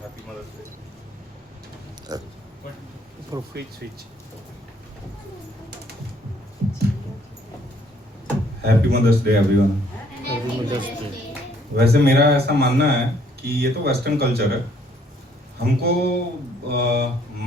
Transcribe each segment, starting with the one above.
Happy Mother's Day. What? Switch. Happy mother's day everyone. Happy mother's day. वैसे मेरा ऐसा मानना है कि ये तो वेस्टर्न कल्चर है, हमको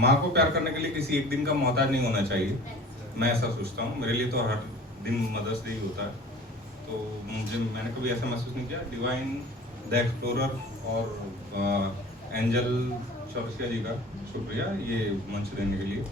माँ को प्यार करने के लिए किसी एक दिन का मोहताज नहीं होना चाहिए। मैं ऐसा सोचता हूँ, मेरे लिए तो हर दिन मदर्स डे ही होता है। तो मैंने कभी ऐसा महसूस नहीं किया। डिवाइन द एक्सप्लोरर और एंजल चौरसिया जी का शुक्रिया ये मंच देने के लिए।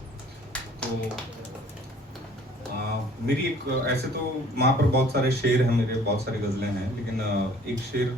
तो मेरी एक ऐसे तो माँ पर बहुत सारे शेर हैं, मेरे बहुत सारी गज़लें हैं, लेकिन एक शेर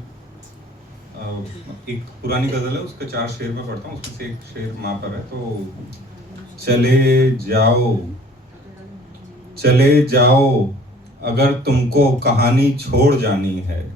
एक पुरानी गज़ल है, उसके 4 शेर मैं पढ़ता हूँ, उसमें से एक शेर माँ पर है। तो चले जाओ अगर तुमको कहानी छोड़ जानी है,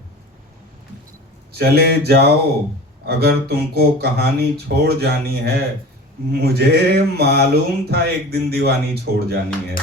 चले जाओ अगर तुमको कहानी छोड़ जानी है, मुझे मालूम था एक दिन दीवानी छोड़ जानी है।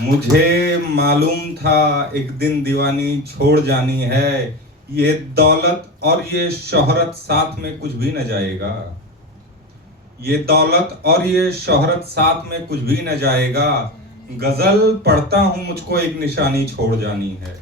मुझे मालूम था एक दिन दीवानी छोड़ जानी है, ये दौलत और ये शोहरत साथ में कुछ भी न जाएगा, ये दौलत और ये शोहरत साथ में कुछ भी न जाएगा, गजल पढ़ता हूं मुझको एक निशानी छोड़ जानी है,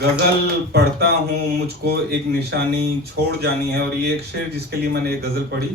गजल पढ़ता हूं मुझको एक निशानी छोड़ जानी है। और ये एक शेर जिसके लिए मैंने एक गजल पढ़ी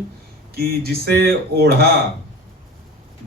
कि जिसे ओढ़ा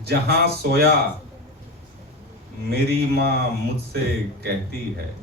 जहां सोया मेरी माँ मुझसे कहती है,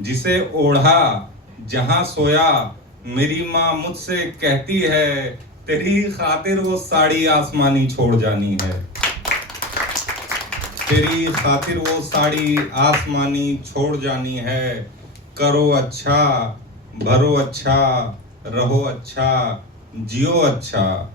जिसे ओढ़ा जहां सोया मेरी माँ मुझसे कहती है, तेरी खातिर वो साड़ी आसमानी छोड़ जानी है, तेरी खातिर वो साड़ी आसमानी छोड़ जानी है। करो अच्छा भरो अच्छा रहो अच्छा जियो अच्छा,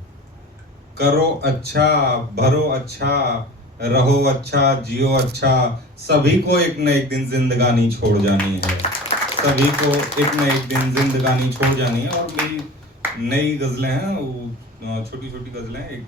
करो अच्छा भरो अच्छा रहो अच्छा जियो अच्छा, सभी को एक न एक दिन जिंदगानी छोड़ जानी है, सभी को एक न एक दिन जिंदगानी छोड़ जानी है। और मेरी नई गज़लें हैं, वो छोटी छोटी गज़लें हैं, एक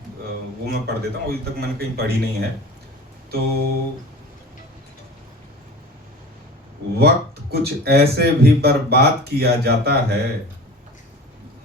वो मैं पढ़ देता हूँ, अभी तक मैंने कहीं पढ़ी नहीं है। तो वक्त कुछ ऐसे भी बर्बाद किया जाता है,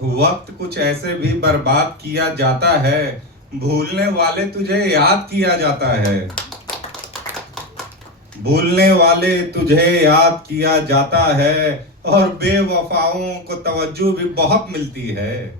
वक्त कुछ ऐसे भी बर्बाद किया जाता है, भूलने वाले तुझे याद किया जाता है, भूलने वाले तुझे याद किया जाता है, और बेवफाओं को तवज्जो भी बहुत मिलती है,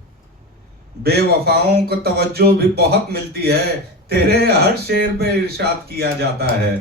बेवफाओं को तवज्जो भी बहुत मिलती है, तेरे हर शेर पे इरशाद किया जाता है,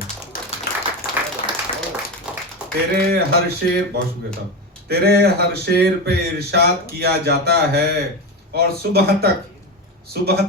तेरे हर शेर, बहुत शुक्रिया साहब, तेरे हर शेर पे इरशाद किया जाता है, और सुबह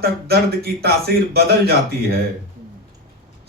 तक दर्द की तासीर बदल जाती है,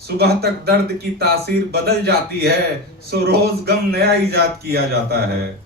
सुबह तक दर्द की तासीर बदल जाती है, सो रोज गम नया इजाद किया जाता है,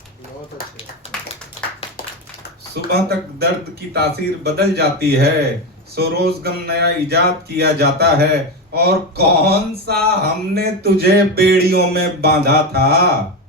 सुबह तक दर्द की तासीर बदल जाती है, सो रोज गम नया इजाद किया जाता है। और कौन सा हमने तुझे बेड़ियों में बांधा था,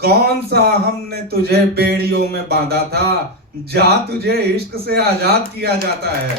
कौन सा हमने तुझे बेड़ियों में बांधा था, जा तुझे इश्क से आजाद किया जाता है,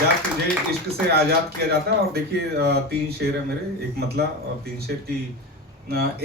जा तुझे इश्क से आजाद किया जाता है। और देखिए 3 शेर है मेरे, एक मतला और 3 शेर की।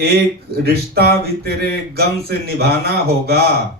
एक रिश्ता भी तेरे गम से निभाना होगा,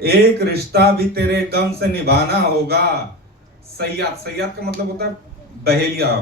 एक रिश्ता भी तेरे गम से निभाना होगा, सयाद, सयाद का मतलब होता है बहेलिया,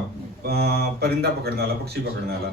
परिंदा पकड़ने वाला, पक्षी पकड़ने वाला।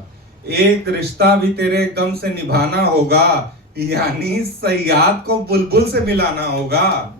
एक रिश्ता भी तेरे गम से निभाना होगा, यानी सयाद को बुलबुल से मिलाना होगा,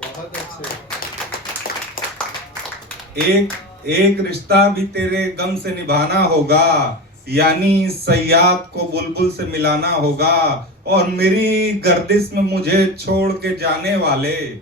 एक रिश्ता भी तेरे गम से निभाना होगा, यानी सयाद को बुलबुल से मिलाना होगा। और मेरी गर्दिश में मुझे छोड़ के जाने वाले,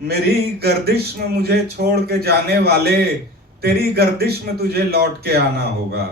मेरी गर्दिश में मुझे छोड़ के जाने वाले, तेरी गर्दिश में तुझे लौट के आना होगा,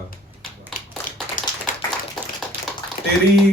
तेरी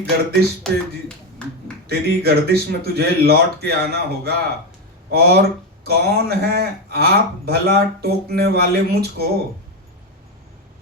गर्दिश में तुझे लौट के आना होगा। और कौन है आप भला टोकने वाले मुझको,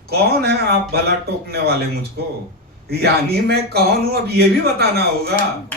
कौन है आप भला टोकने वाले मुझको, यानी मैं कौन हूं अब ये भी बताना होगा,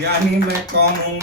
यानी मैं कौन हूं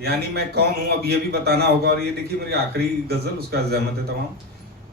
यानी मैं कौन हूं अब ये भी बताना होगा। और ये देखिए मेरी आखिरी गजल, उसका जहमत है तमाम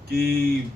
कि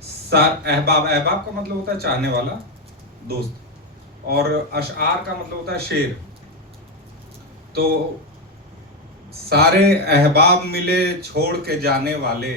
अहबाब, अहबाब का मतलब होता है चाहने वाला, दोस्त। और अशआर का मतलब होता है शेर। तो सारे अहबाब मिले छोड़ के जाने वाले,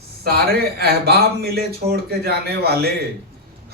सारे अहबाब मिले छोड़ के जाने वाले,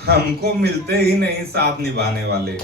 हमको मिलते ही नहीं साथ निभाने वाले।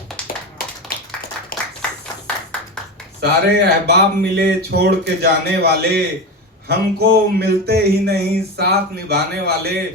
सारे अहबाब मिले छोड़ के जाने वाले, हमको मिलते ही नहीं साथ निभाने वाले।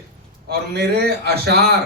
और मेरे अशार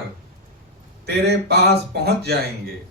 तेरे पास पहुंच जाएंगे,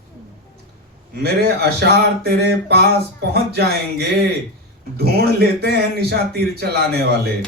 मेरे अशार तेरे पास पहुंच जाएंगे, ढूंढ लेते हैं निशा तीर चलाने वाले,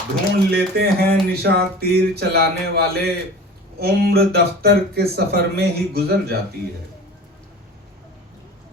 ढूंढ लेते हैं निशा तीर चलाने वाले। उम्र दफ्तर के सफर में ही गुजर जाती है,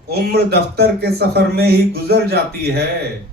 उम्र दफ्तर के सफर में ही गुजर जाती है,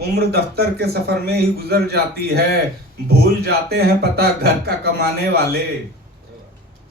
उम्र दफ्तर के सफर में ही गुजर जाती है। भूल जाते हैं पता घर का कमाने वाले,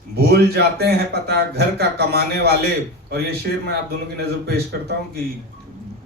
भूल जाते हैं पता घर का कमाने वाले। और ये शेर मैं आप दोनों की नजर पेश करता हूं कि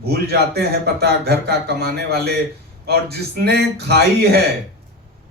भूल जाते हैं पता घर का कमाने वाले, और जिसने खाई है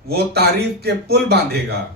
वो तारीफ के पुल बांधेगा,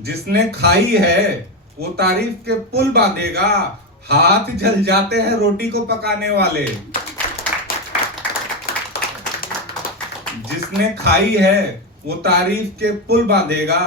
जिसने खाई है वो तारीफ के पुल बांधेगा। हाथ जल जाते हैं रोटी को पकाने वाले, जिसने खाई है वो तारीफ के पुल बांधेगा,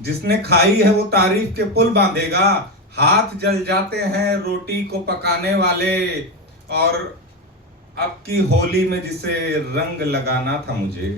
जिसने खाई है वो तारीफ के पुल बांधेगा। हाथ जल जाते हैं रोटी को पकाने वाले। और अब की होली में जिसे रंग लगाना था मुझे,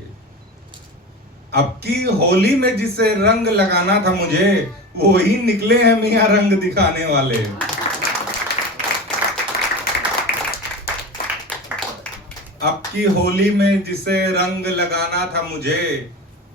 अब की होली में जिसे रंग लगाना था मुझे, वो ही निकले हैं मियां रंग दिखाने वाले। अब की होली में जिसे रंग लगाना था मुझे,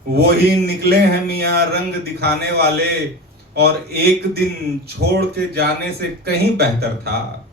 वो ही निकले हैं मियां रंग दिखाने वाले। और एक दिन छोड़ के जाने से कहीं बेहतर था,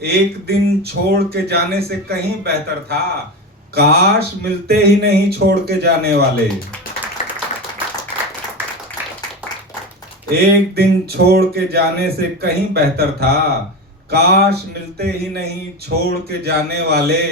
एक दिन छोड़ के जाने से कहीं बेहतर था, काश मिलते ही नहीं छोड़ के जाने वाले। एक दिन छोड़ के जाने से कहीं बेहतर था, काश मिलते ही नहीं छोड़ के जाने वाले।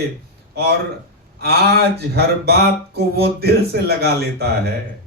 और आज हर बात को वो दिल से लगा लेता है,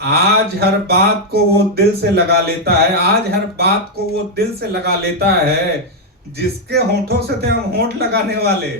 आज हर बात को वो दिल से लगा लेता है, आज हर बात को वो दिल से लगा लेता है। जिसके होंठों से थे हम होंठ लगाने वाले,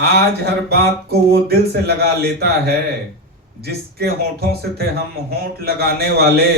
आज हर बात को वो दिल से लगा लेता है, जिसके होंठों से थे हम होंठ लगाने वाले।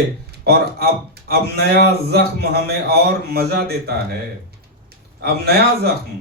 और अब नया जख्म हमें और मजा देता है, अब नया जख्म,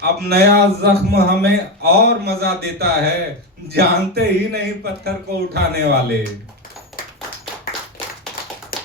अब नया जख्म हमें और मजा देता है, जानते ही नहीं पत्थर को उठाने वाले।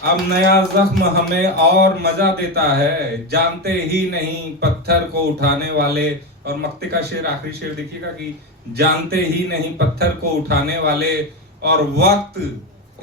अब नया जख्म हमें और मजा देता है, जानते ही नहीं पत्थर को उठाने वाले। और मक्ते का शेर, आखिरी शेर देखिएगा कि जानते ही नहीं पत्थर को उठाने वाले। और वक्त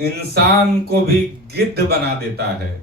इंसान को भी गिद्ध बना देता है,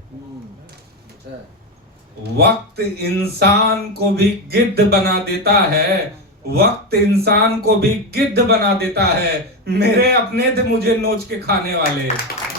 वक्त इंसान को भी गिद्ध बना देता है, वक्त इंसान को भी गिद्ध बना देता है। मेरे अपने थे मुझे नोच के खाने वाले,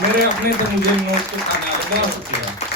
मेरे अपने थे मुझे नोच के खाने वाले। बहुत शुक्रिया।